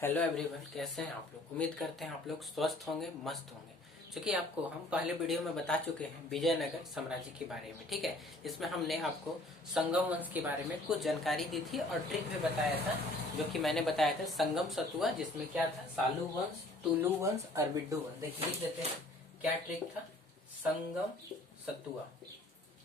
Hello everyone, कैसे हैं आप लोग। उम्मीद करते हैं आप लोग स्वस्थ होंगे, मस्त होंगे। क्योंकि आपको हम पहले वीडियो में बता चुके हैं विजयनगर साम्राज्य के बारे में, ठीक है। इसमें हमने आपको संगम वंश के बारे में कुछ जानकारी दी थी और ट्रिक भी बताया था, जो कि मैंने बताया था संगम सतुआ, जिसमें क्या था, सालू वंश, तुलु वंश, अरबिड्डू वंश। देखिए लिख देते हैं क्या ट्रिक था। संगम सतुआ,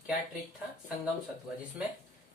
क्या ट्रिक था, संगम सतुआ, जिसमें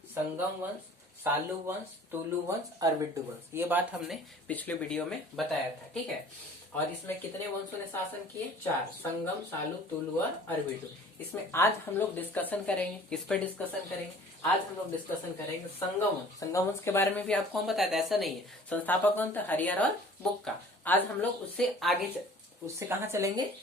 संगम वंश, सालू वंश, तुलु वंश, अरबिड्डू वंश, ये बात हमने पिछले वीडियो में बताया था, ठीक है। और इसमें कितने वंशों ने शासन किए, 4, संगम, सालू, तुलु और अरबिड्डू। इसमें आज हम लोग डिस्कशन करेंगे, किस पे डिस्कशन करेंगे, आज हम लोग डिस्कशन करेंगे संगम वंश। संगम वंश के बारे में भी आपको हम बताया था, ऐसा नहीं है। संस्थापक कौन था, हरिहर और बुक्का। आज हम लोग उससे आगे उससे कहाँ चलेंगे,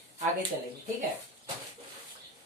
आगे चलेंगे, ठीक है।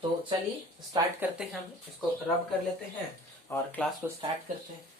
तो चलिए स्टार्ट करते हैं, हम इसको रब कर लेते हैं और क्लास को स्टार्ट करते हैं।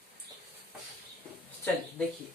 चलिए देखिए,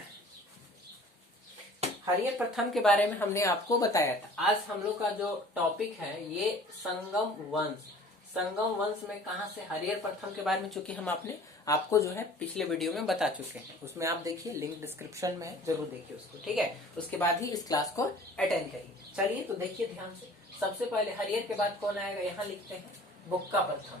हरिहर प्रथम के बारे में हमने आपको बताया था। आज हम लोग का जो टॉपिक है ये संगम वंश। संगम वंश में कहा से, हरिहर प्रथम के बारे में चूंकि हम आपको जो है पिछले वीडियो में बता चुके हैं, उसमें आप देखिए, लिंक डिस्क्रिप्शन में है, जरूर देखिए उसको, ठीक है। उसके बाद ही इस क्लास को अटेंड करिए। चलिए तो देखिए ध्यान से, सबसे पहले हरिहर के बाद कौन आएगा, यहाँ लिखते हैं बुक्का प्रथम।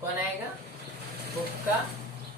कौन आएगा, बुक्का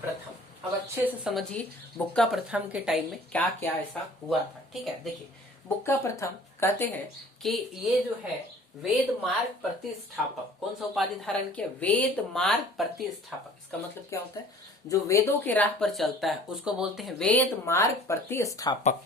प्रथम। अब अच्छे से समझिए बुक्का प्रथम के टाइम में क्या क्या ऐसा हुआ था, ठीक है। देखिए बुक्का प्रथम कहते हैं कि ये जो है वेद मार्ग प्रतिष्ठापक, कौन सा उपाधि धारण किया, वेद मार्ग प्रतिष्ठापक। इसका मतलब क्या होता है, जो वेदों के राह पर चलता है उसको बोलते हैं वेद मार्ग प्रतिष्ठापक।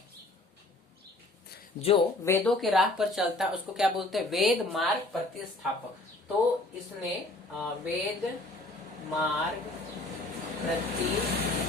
जो वेदों के राह पर चलता है उसको क्या बोलते हैं, वेद मार्ग प्रतिष्ठापक। तो इसने वेद मार्ग प्रतिष्ठापक,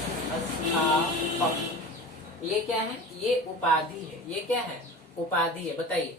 ये क्या है, ये उपाधि है, ये क्या है, उपाधि है। बताइए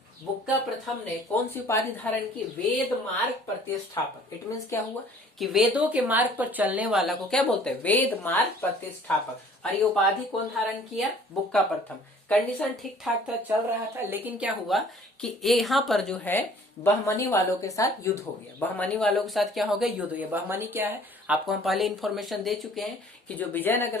बुक्का प्रथम ने कौन सी उपाधि धारण की, वेद मार्ग प्रतिष्ठापक। इट मीन्स क्या हुआ कि वेदों के मार्ग पर चलने वाला को क्या बोलते हैं, वेद मार्ग प्रतिष्ठापक। और ये उपाधि कौन धारण किया, बुक्का प्रथम। कंडीशन ठीक ठाक था, चल रहा था, लेकिन क्या हुआ कि यहाँ पर जो है बहमनी वालों के साथ युद्ध हो गया। बहमनी वालों के साथ क्या हो गया, युद्ध हो गया। बहमनी क्या है, आपको हम पहले इन्फॉर्मेशन दे चुके हैं कि जो विजयनगर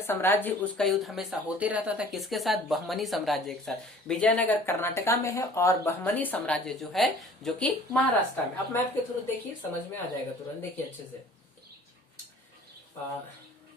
साम्राज्य, उसका युद्ध हमेशा होते रहता था, किसके साथ, बहमनी साम्राज्य के साथ। विजयनगर कर्नाटका में है और बहमनी साम्राज्य जो है, जो कि महाराष्ट्र में। अब मैप के थ्रू देखिए, समझ में आ जाएगा तुरंत। देखिए अच्छे से,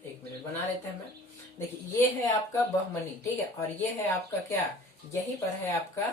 एक मिनट बना लेते हैं मैप। देखिए ये है आपका बहमनी, ठीक है, और ये है आपका क्या, यहीं पर है आपका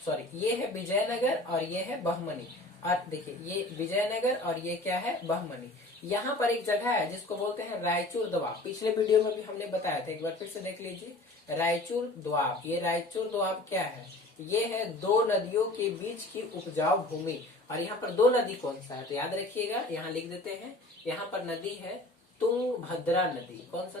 सॉरी, ये है विजयनगर और ये है बहमनी। और देखिए ये विजयनगर और ये क्या है, बहमनी। यहाँ पर एक जगह है जिसको बोलते हैं रायचूर द्वाब। पिछले वीडियो में भी हमने बताया था, एक बार फिर से देख लीजिए, रायचूर द्वाब। ये रायचूर द्वाब क्या है, ये है दो नदियों के बीच की उपजाऊ भूमि। और यहाँ पर दो नदी कौन सा है, तो याद रखिएगा, यहाँ लिख देते हैं। यहाँ पर नदी है तुंगभद्रा नदी। कौन सा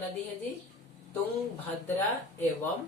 नदी है जी, तुंगभद्रा एवं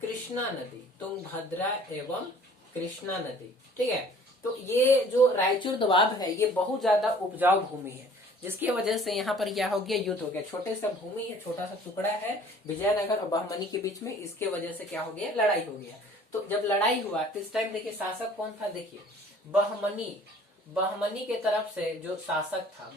कृष्णा नदी। तुंगभद्रा एवं कृष्णा नदी, ठीक है। तो ये जो रायचूर दोआब है, ये बहुत ज्यादा उपजाऊ भूमि है, जिसकी वजह से यहाँ पर क्या हो गया, युद्ध हो गया। छोटे सा भूमि है, छोटा सा टुकड़ा है विजयनगर और बहमनी के बीच में, इसके वजह से क्या हो गया, लड़ाई हो गया। तो जब लड़ाई हुआ तो इस टाइम देखिए शासक कौन था, देखिए बहमनी। बहमनी के तरफ से जो शासक था,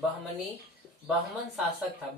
बहमन शासक था,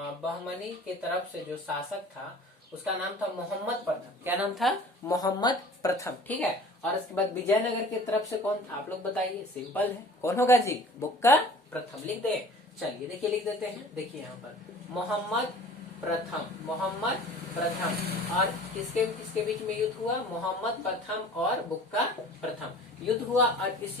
बहमनी के तरफ से जो शासक था उसका नाम था मोहम्मद प्रथम। क्या नाम था, मोहम्मद प्रथम, ठीक है। और उसके बाद विजयनगर की तरफ से कौन था, आप लोग बताइए, सिंपल है, कौन होगा जी, बुक्का प्रथम। लिख दे, चलिए देखिए लिख देते हैं। देखिए यहाँ पर मोहम्मद प्रथम, मोहम्मद प्रथम। और किसके किसके बीच में युद्ध हुआ, मोहम्मद प्रथम और बुक्का प्रथम युद्ध हुआ। और इस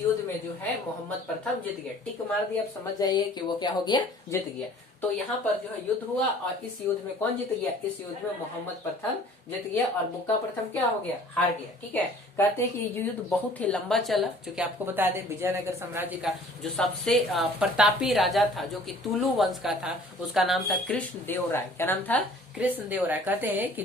युद्ध में जो है मोहम्मद प्रथम जीत गया। टिक मार दिया, आप समझ जाइए कि वो क्या हो गया, जीत गया। तो यहाँ पर जो है युद्ध हुआ और इस युद्ध में कौन जीत गया, इस युद्ध में मोहम्मद प्रथम जीत गया और बुक्का प्रथम क्या हो गया, हार गया, ठीक है। कहते हैं कि ये युद्ध बहुत ही लंबा चला, क्योंकि आपको बता दें विजयनगर साम्राज्य का जो सबसे प्रतापी राजा था, जो कि तुलु वंश का था, उसका नाम था कृष्णदेव राय। क्या नाम था, कृष्णदेव राय। कहते हैं कि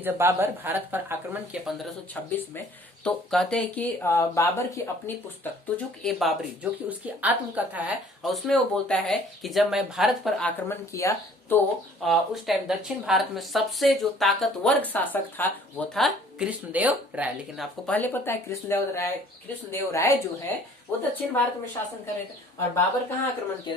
जब बाबर भारत पर आक्रमण किया 1526 में, तो कहते हैं कि बाबर की अपनी पुस्तक तुजुक ए बाबरी, जो कि उसकी आत्मकथा है, और उसमें वो बोलता है कि जब मैं भारत पर आक्रमण किया तो उस टाइम दक्षिण भारत में सबसे जो ताकतवर शासक था वो था कृष्णदेव राय। लेकिन आपको पहले पता है कृष्णदेव राय जो है वो दक्षिण भारत में शासन कर रहे थे, और बाबर कहाँ आक्रमण किया,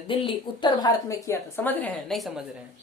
दिल्ली उत्तर भारत में किया था। समझ रहे हैं, नहीं समझ रहे हैं,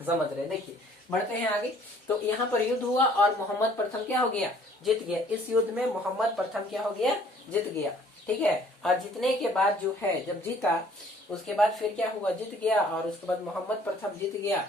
समझ रहे, देखिए बढ़ते हैं आगे। तो यहाँ पर युद्ध हुआ और मोहम्मद प्रथम क्या हो गया, जीत गया। इस युद्ध में मोहम्मद प्रथम क्या हो गया, जीत गया, ठीक है। और जीतने के बाद जो है, जब जीता उसके बाद फिर क्या हुआ, जीत गया, और उसके बाद मोहम्मद प्रथम जीत गया,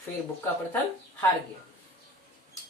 फिर बुक्का प्रथम हार गया।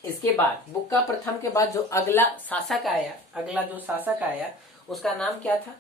इसके बाद बुक्का प्रथम के बाद जो अगला शासक आया, अगला जो शासक आया उसका नाम क्या था,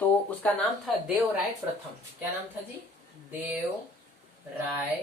तो उसका नाम था देवराय प्रथम। क्या नाम था जी, देवराय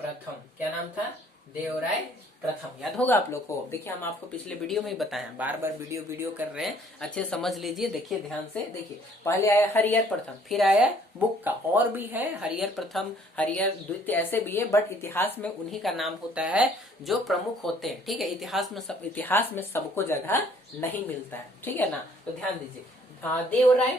प्रथम। क्या नाम था, देवराय प्रथम। याद होगा आप लोग को, देखिए हम आपको पिछले वीडियो में ही बताए, बार बार वीडियो कर रहे हैं, अच्छे समझ लीजिए, देखिए ध्यान से। देखिए पहले आया हरिहर प्रथम, फिर आया बुक्का, और भी है हरिहर प्रथम, हरिहर द्वितीय, ऐसे भी है, बट इतिहास में उन्हीं का नाम होता है जो प्रमुख होते हैं, ठीक है। इतिहास में सबको जगह नहीं मिलता है, ठीक है ना, तो ध्यान दीजिए। देवराय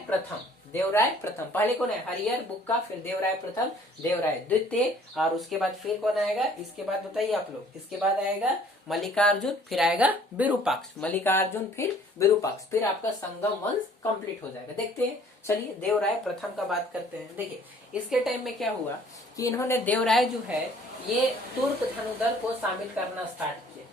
प्रथम, देवराय प्रथम, पहले कौन है, हरिहर, बुक्का, फिर देवराय प्रथम, देवराय द्वितीय, और उसके बाद फिर कौन आएगा, इसके बाद बताइए आप लोग, इसके बाद आएगा मल्लिकार्जुन, फिर आएगा विरूपाक्ष, मल्लिकार्जुन फिर विरूपाक्ष, फिर आपका संगम वंश कंप्लीट हो जाएगा। देखते हैं, चलिए देवराय प्रथम का बात करते हैं। देखिए इसके टाइम में क्या हुआ कि इन्होंने, देवराय जो है ये तुर्क धनुधर को शामिल करना स्टार्ट किया।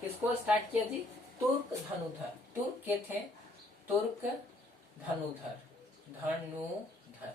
किसको स्टार्ट किया जी, तुर्क धनुधर, तुर्क के थे, तुर्क धनुधर, धनुधर,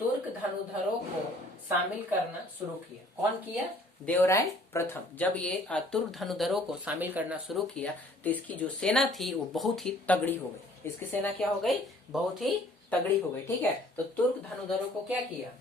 तुर्क धनुधरों को शामिल करना शुरू किया। कौन किया, देवराय प्रथम। जब ये तुर्क धनुधरों को शामिल करना शुरू किया तो इसकी जो सेना थी वो बहुत ही तगड़ी हो गई। इसकी सेना क्या हो गई, बहुत ही तगड़ी हो गई, ठीक है। तो तुर्क धनुधरों को क्या किया,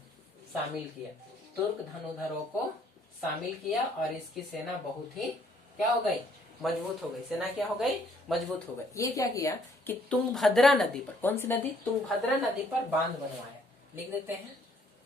शामिल किया, तुर्क धनुधरों को शामिल किया, और इसकी सेना बहुत ही क्या हो गई, मजबूत हो गई। सेना क्या हो गई, मजबूत हो गई। ये क्या किया कि तुंगभद्रा नदी पर, कौन सी नदी, तुंगभद्रा नदी पर बांध बनवाया। लिख देते हैं,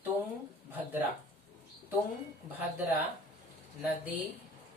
तुंगभद्रा, तुंगभद्रा नदी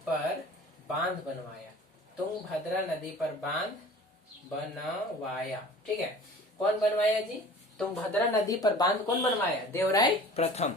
पर बांध बनवाया, तुंगभद्रा नदी पर बांध बनवाया, ठीक है। कौन बनवाया जी, तुंगभद्रा नदी पर बांध कौन बनवाया, देवराय प्रथम।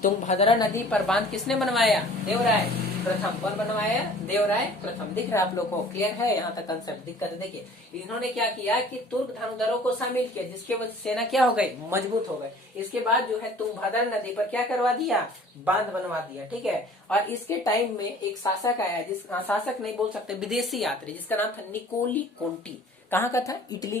तुंगभद्रा नदी पर बांध किसने बनवाया, देवराय प्रथम। कौन बनवाया, देवराय प्रथम। दिख रहा है आप लोग को, क्लियर है यहाँ तक कंसेप्ट, दिक्कत है। देखिए इन्होंने क्या किया कि तुर्क धनुधरों को शामिल किया, जिसके वजह से सेना क्या हो गई, मजबूत हो गई। इसके बाद जो है तुंगभद्रा नदी पर क्या करवा दिया, बांध बनवा दिया, ठीक है। और इसके टाइम में एक शासक आया, जिस शासक नहीं बोल सकते, विदेशी यात्री, जिसका नाम था निकोली कोंटी। कहाँ का था, इटली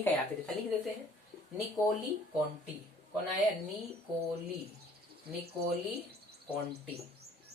का यात्री था। लिख देते हैं, निकोली कोंटी। कौन आया, निकोली, निकोली कोंटी,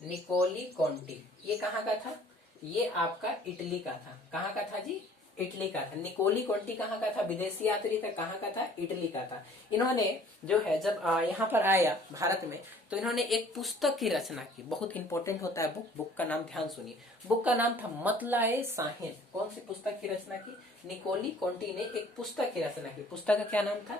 निकोली कोंटी। ये कहाँ का था, ये आपका इटली का था। कहाँ का था जी, इटली का था। निकोली कोंटी कहाँ का था, विदेशी यात्री था, कहाँ का था, इटली का था। इन्होंने जो है जब यहाँ पर आया भारत में, तो इन्होंने एक पुस्तक की रचना की, बहुत इंपॉर्टेंट होता है बुक, बुक का नाम ध्यान सुनिए। बुक का नाम था मतलाए साहिन। कौन सी पुस्तक की रचना की, निकोली कोंटी ने एक पुस्तक की रचना की। पुस्तक का क्या नाम था,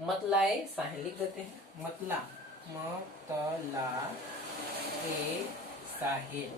मतलाए साहिन। लिख देते हैं, मतला, मतला ए साहिल।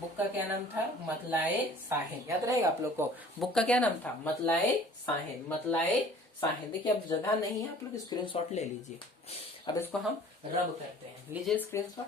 बुक का क्या नाम था, मतलाए साहिल। याद रहेगा आप लोग को, बुक का क्या नाम था, मतलाए साहिल, मतलाए साहिल। देखिए अब जगह नहीं है, आप लोग स्क्रीनशॉट ले लीजिए। अब इसको हम रब करते हैं, लीजिए स्क्रीनशॉट,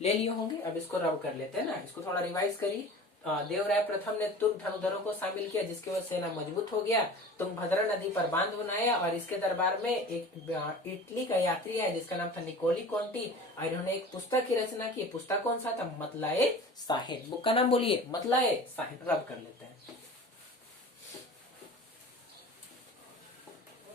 ले लिए होंगे। अब इसको रब कर लेते हैं ना, इसको थोड़ा रिवाइज करिए। देवराय प्रथम ने तुर्क धनुधरों को शामिल किया, जिसकी वजह से सेना मजबूत हो गया। तुंगभद्रा नदी पर बांध बनाया, और इसके दरबार में एक इटली का यात्री है जिसका नाम था निकोली कोंटी, और इन्होंने एक पुस्तक की रचना की। पुस्तक कौन सा था, मतलाए साहिन। बुक का नाम बोलिए, मतलाए साहिन। रब कर लेते हैं।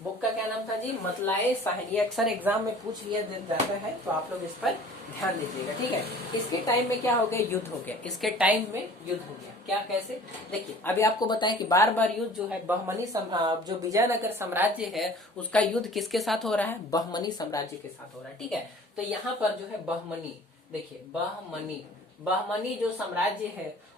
बुक का क्या नाम था जी, मतलाए साहिन। ये अक्सर एग्जाम में पूछ लिया जाता है, तो आप लोग इस पर ध्यान दीजिएगा, ठीक है। इसके टाइम में क्या हो गया, युद्ध हो गया। इसके टाइम में युद्ध हो गया, क्या कैसे, देखिए अभी आपको बताएं कि बार बार युद्ध जो है बहमनी जो विजयनगर साम्राज्य है उसका युद्ध किसके साथ हो रहा है, बहमनी साम्राज्य के साथ हो रहा है, ठीक है। तो यहाँ पर जो है बहमनी, देखिए बहमनी, बहमनी जो साम्राज्य है,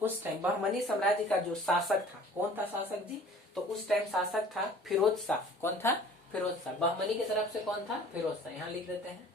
उस टाइम बहमनी साम्राज्य का जो शासक था, कौन था शासक जी, तो उस टाइम शासक था फिरोज शाह। कौन था, फिरोज शाह। बहमनी की तरफ से कौन था, फिरोज शाह। यहाँ लिख देते हैं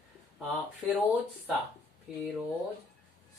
फिरोज शाह, फिरोज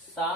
शाह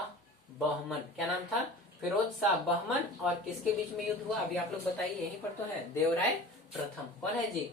बहमन। क्या नाम था, फिरोज शाह बहमन। और किसके बीच में युद्ध हुआ, अभी आप लोग बताइए, यहीं पर तो है, देवराय प्रथम। कौन है जी,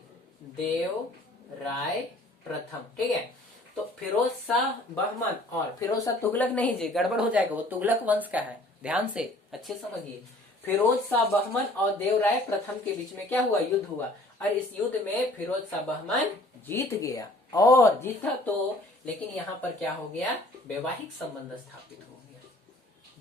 देवराय प्रथम, ठीक है। तो फिरोज शाह बहमन, और फिरोज शाह तुगलक नहीं जी, गड़बड़ हो जाएगा, वो तुगलक वंश का है, ध्यान से अच्छे समझिए। फिरोज शाह बहमन और देवराय प्रथम के बीच में क्या हुआ, युद्ध हुआ। और इस युद्ध में फिरोज शाह बहमन जीत गया, और जीता तो लेकिन यहाँ पर क्या हो गया, वैवाहिक संबंध स्थापित हो गया,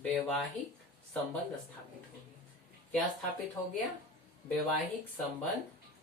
वैवाहिक संबंध स्थापित हो गया। क्या स्थापित हो गया, वैवाहिक संबंध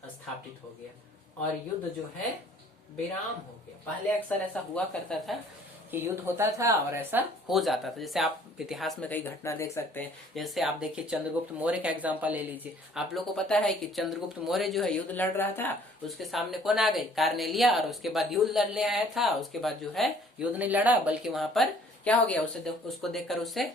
स्थापित हो गया और युद्ध जो है विराम हो गया। पहले अक्सर ऐसा हुआ करता था कि युद्ध होता था और ऐसा हो जाता था। जैसे आप इतिहास में कई घटना देख सकते हैं, जैसे आप देखिए चंद्रगुप्त मौर्य का एग्जांपल ले लीजिए। आप लोग को पता है कि चंद्रगुप्त मौर्य जो है युद्ध लड़ रहा था, उसके सामने कौन आ गई, कार्नेलिया, और उसके बाद युद्ध लड़ने आया था। उसके बाद जो है युद्ध नहीं लड़ा, बल्कि वहां पर क्या हो गया, उसको देखकर उससे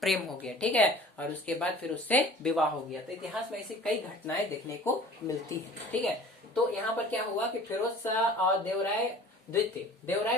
प्रेम हो गया, ठीक है, और उसके बाद फिर उससे विवाह हो गया। तो इतिहास में ऐसी कई घटनाएं देखने को मिलती है, ठीक है। तो यहाँ पर क्या हुआ कि फिरोज शाह और देवराय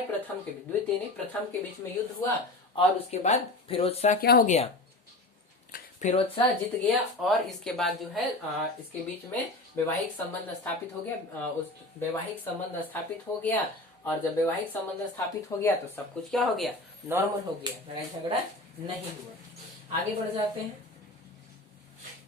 प्रथम के बीच, द्वितीय नहीं प्रथम के बीच में युद्ध हुआ और उसके बाद फिरोज शाह क्या हो गया, फिरोज शाह जीत गया और इसके बाद जो है इसके बीच में वैवाहिक संबंध स्थापित हो गया। उस वैवाहिक संबंध स्थापित हो गया और जब वैवाहिक संबंध स्थापित हो गया तो सब कुछ क्या हो गया, नॉर्मल हो गया, लड़ाई झगड़ा नहीं हुआ। आगे बढ़ जाते हैं।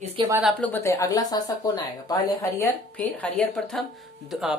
इसके बाद आप लोग बताइए अगला शासक कौन आएगा। पहले हरिहर, फिर हरिहर प्रथम,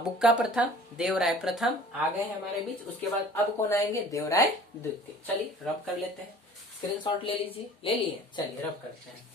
बुक्का प्रथम, देवराय प्रथम आ गए हमारे बीच। उसके बाद अब कौन आएंगे, देवराय द्वितीय। चलिए रब कर लेते हैं, स्क्रीनशॉट ले लीजिए, ले लिए, चलिए रब करते हैं।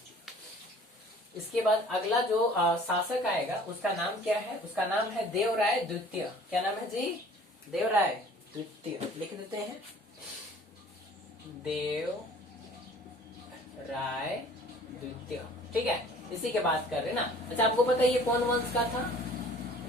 इसके बाद अगला जो शासक आएगा उसका नाम क्या है, उसका नाम है देवराय द्वितीय। क्या नाम है जी, देवराय द्वितीय। लिख देते हैं देवराय द्वितीय, ठीक है। इसी के बात कर रहे ना। अच्छा आपको पता है ये कौन वंश का था,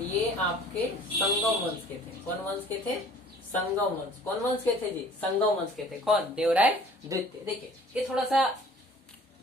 ये आपके संगम वंश के थे। कौन वंश के थे, संगम वंश। कौन वंश के थे जी, संगम वंश के थे। कौन, देवराय द्वितीय। देखिए ये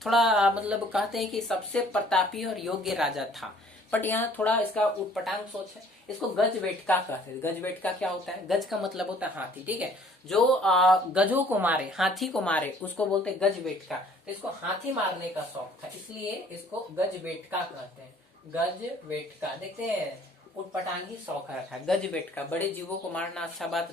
थोड़ा मतलब कहते हैं कि सबसे प्रतापी और योग्य राजा था, बट यहाँ थोड़ा इसका उटपटांग सोच है। इसको गजवेटका कहते हैं। गजवेटका क्या होता है, गज का मतलब होता है हाथी, ठीक है। जो गजों को मारे, हाथी को मारे, उसको बोलते हैं गजवेटका। तो इसको हाथी मारने का शौक था, इसलिए इसको गजवेटका कहते हैं। गजवेटका, देखते हैं उटपटांगी शौक रखा है, गजवेटका। बड़े जीवों को मारना अच्छा बात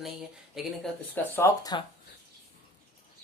नहीं है, लेकिन इसका शौक था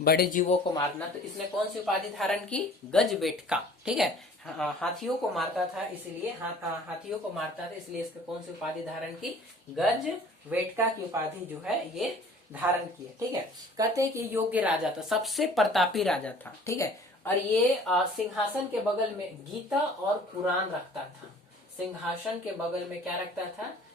बड़े जीवों को मारना। तो इसने कौन सी उपाधि धारण की, गजवेटका, ठीक है। हाथियों को मारता था, इसलिए हाथियों को मारता था, इसलिए इसने कौन सी उपाधि धारण की, गजवेटका की उपाधि जो है ये धारण की है, ठीक है। कहते हैं कि योग्य राजा था, सबसे प्रतापी राजा था, ठीक है। और ये सिंहासन के बगल में गीता और कुरान रखता था। सिंहासन के बगल में क्या रखता था,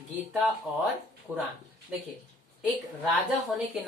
गीता और कुरान। देखिए एक राजा होने के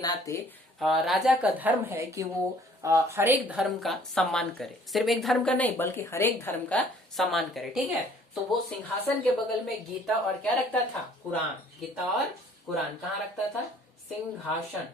नाते राजा का धर्म है कि वो हर एक धर्म का सम्मान करे, सिर्फ एक धर्म का नहीं बल्कि हर एक धर्म का सम्मान करे, ठीक है। तो वो सिंहासन के बगल में गीता और क्या रखता था, कुरान। गीता और कुरान कहाँ रखता था, सिंहासन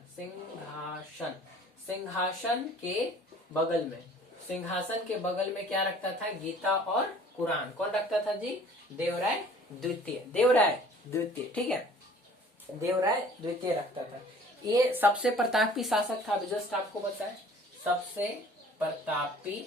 के बगल में क्या रखता था, गीता और कुरान। कौन रखता था जी, देवराय द्वितीय, ठीक है। देवराय द्वितीय रखता था। ये सबसे प्रतापी शासक था, जस्ट आपको बताएं, सबसे प्रतापी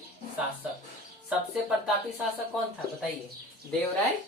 शासक कौन था बताइए, देवराय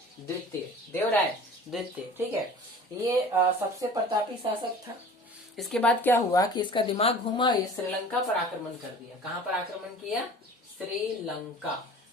द्वितीय, ठीक है। ये सबसे प्रतापी शासक था। इसके बाद क्या हुआ कि इसका दिमाग घुमा, ये श्रीलंका पर आक्रमण कर दिया। कहां पर आक्रमण किया,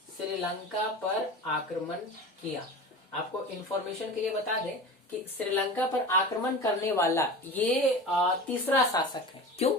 श्रीलंका पर आक्रमण किया। आपको इंफॉर्मेशन के लिए बता दें कि श्रीलंका पर आक्रमण करने वाला ये तीसरा शासक है। क्यों,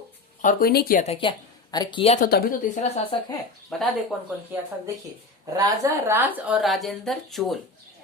और कोई नहीं किया था क्या, अरे किया तो तभी तो तीसरा शासक है। बता दे कौन कौन किया था। देखिए राजा राज और राजेंद्र चोल,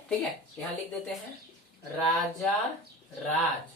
ठीक है, यहाँ लिख देते हैं राजा राज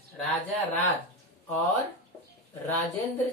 और राजेंद्र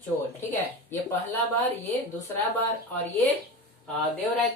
चोल, ठीक है। ये पहला बार, ये दूसरा बार और ये देवराय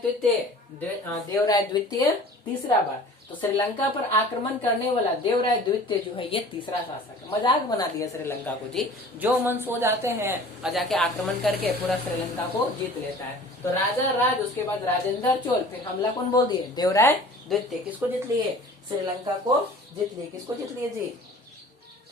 द्वितीय तीसरा बार। तो श्रीलंका पर आक्रमण करने वाला देवराय द्वितीय जो है ये तीसरा शासक है। मजाक बना दिया श्रीलंका को जी, जो मन सो जाते हैं और जाके आक्रमण करके पूरा श्रीलंका को जीत लेता है। तो राजा राज, उसके बाद राजेंद्र चोल, फिर हमला कौन बोल दिए, देवराय द्वितीय। किसको जीत लिए, श्रीलंका को जीत लिए। किसको जीत लिए जी,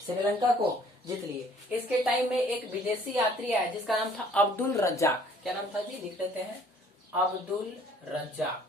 श्रीलंका को जीत लिए। इसके टाइम में एक विदेशी यात्री आया जिसका नाम था अब्दुल रज्जाक। क्या नाम था जी, लिख लेते हैं अब्दुल रज्जाक।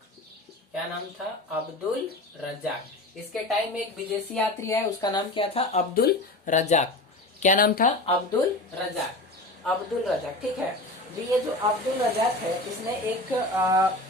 क्या नाम था, अब्दुल रज्जाक। इसके टाइम में एक विदेशी यात्री आया, उसका नाम क्या था, अब्दुल रज्जाक। क्या नाम था, अब्दुल रज्जाक, ठीक है। ये जो अब्दुल रज्जाक है इसने एक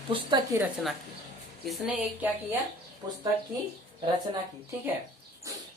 पुस्तक की रचना की। इसने एक क्या किया, पुस्तक की रचना की, ठीक है।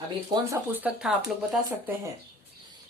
अब ये कौन सा पुस्तक था आप लोग बता सकते हैं?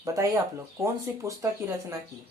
बताइए आप लोग, कौन सी पुस्तक की रचना की?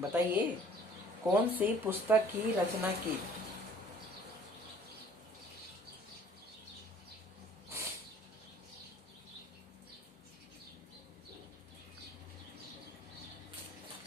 बताइए, कौन सी पुस्तक की रचना की?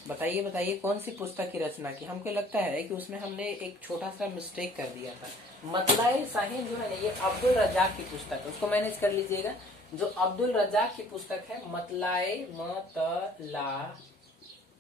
बताइए बताइए, कौन सी पुस्तक की रचना की? हमको लगता है कि उसमें हमने एक छोटा सा मिस्टेक कर दिया था। मतलाए साहिन जो है ना, ये अब्दुल रज्जाक की पुस्तक है, उसको मैनेज कर लीजिएगा। जो अब्दुल रज्जाक की पुस्तक है, मतलाए मतला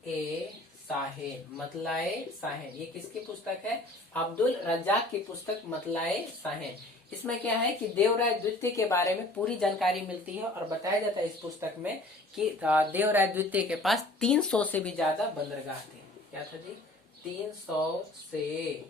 ए साहिन, मतलाए साहिन, ये किसकी पुस्तक है? अब्दुल रज्जाक की पुस्तक मतलाए साहिन। इसमें क्या है कि देवराय द्वितीय के बारे में पूरी जानकारी मिलती है और बताया जाता है इस पुस्तक में कि देवराय द्वितीय के पास 300 से भी ज्यादा बंदरगाह थे। क्या था जी? 300 से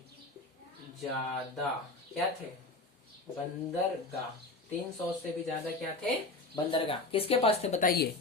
ज्यादा क्या थे? बंदरगाह। 300 से भी ज्यादा क्या थे? बंदरगाह। किसके पास थे बताइए?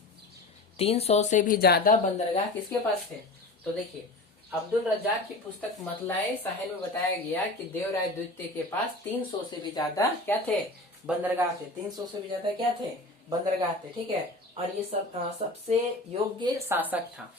300 से भी ज्यादा बंदरगाह किसके पास थे? तो देखिए, अब्दुल रज्जाक की पुस्तक मतलाए साहिल में बताया गया कि देवराय द्वितीय के पास 300 से भी ज्यादा क्या थे? बंदरगाह थे। 300 से भी ज्यादा क्या थे? बंदरगाह थे, ठीक है। और ये सबसे योग्य शासक था।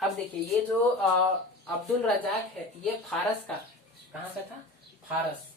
अब देखिए, ये जो अब्दुल रज्जाक है, ये फारस का, कहाँ का था? फारस,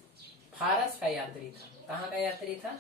फारस का यात्री था। कहाँ का यात्री था?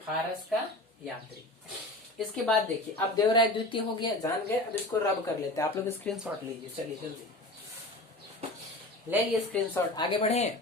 फारस का यात्री। इसके बाद देखिए, अब देवराय द्वितीय हो गया, जान गए। अब इसको रब कर लेते हैं, आप लोग स्क्रीनशॉट लीजिए। चलिए जल्दी ले लिए स्क्रीनशॉट, आगे बढ़े।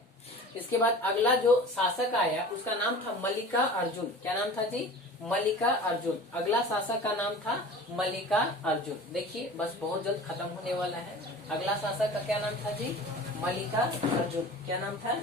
इसके बाद अगला जो शासक आया उसका नाम था मल्लिका अर्जुन। क्या नाम था जी? मल्लिका अर्जुन। अगला शासक का नाम था मल्लिका अर्जुन। देखिए, बस बहुत जल्द खत्म होने वाला है। अगला शासक का क्या नाम था जी? मल्लिका अर्जुन। क्या नाम था?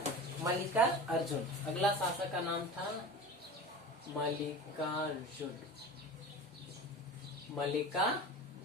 मल्लिका अर्जुन। अगला शासक का नाम था मल्लिका अर्जुन, मल्लिका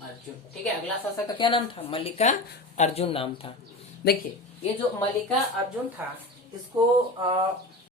अर्जुन, ठीक है। अगला शासक का क्या नाम था? मल्लिका अर्जुन नाम था। देखिए, ये जो मल्लिका अर्जुन था, इसको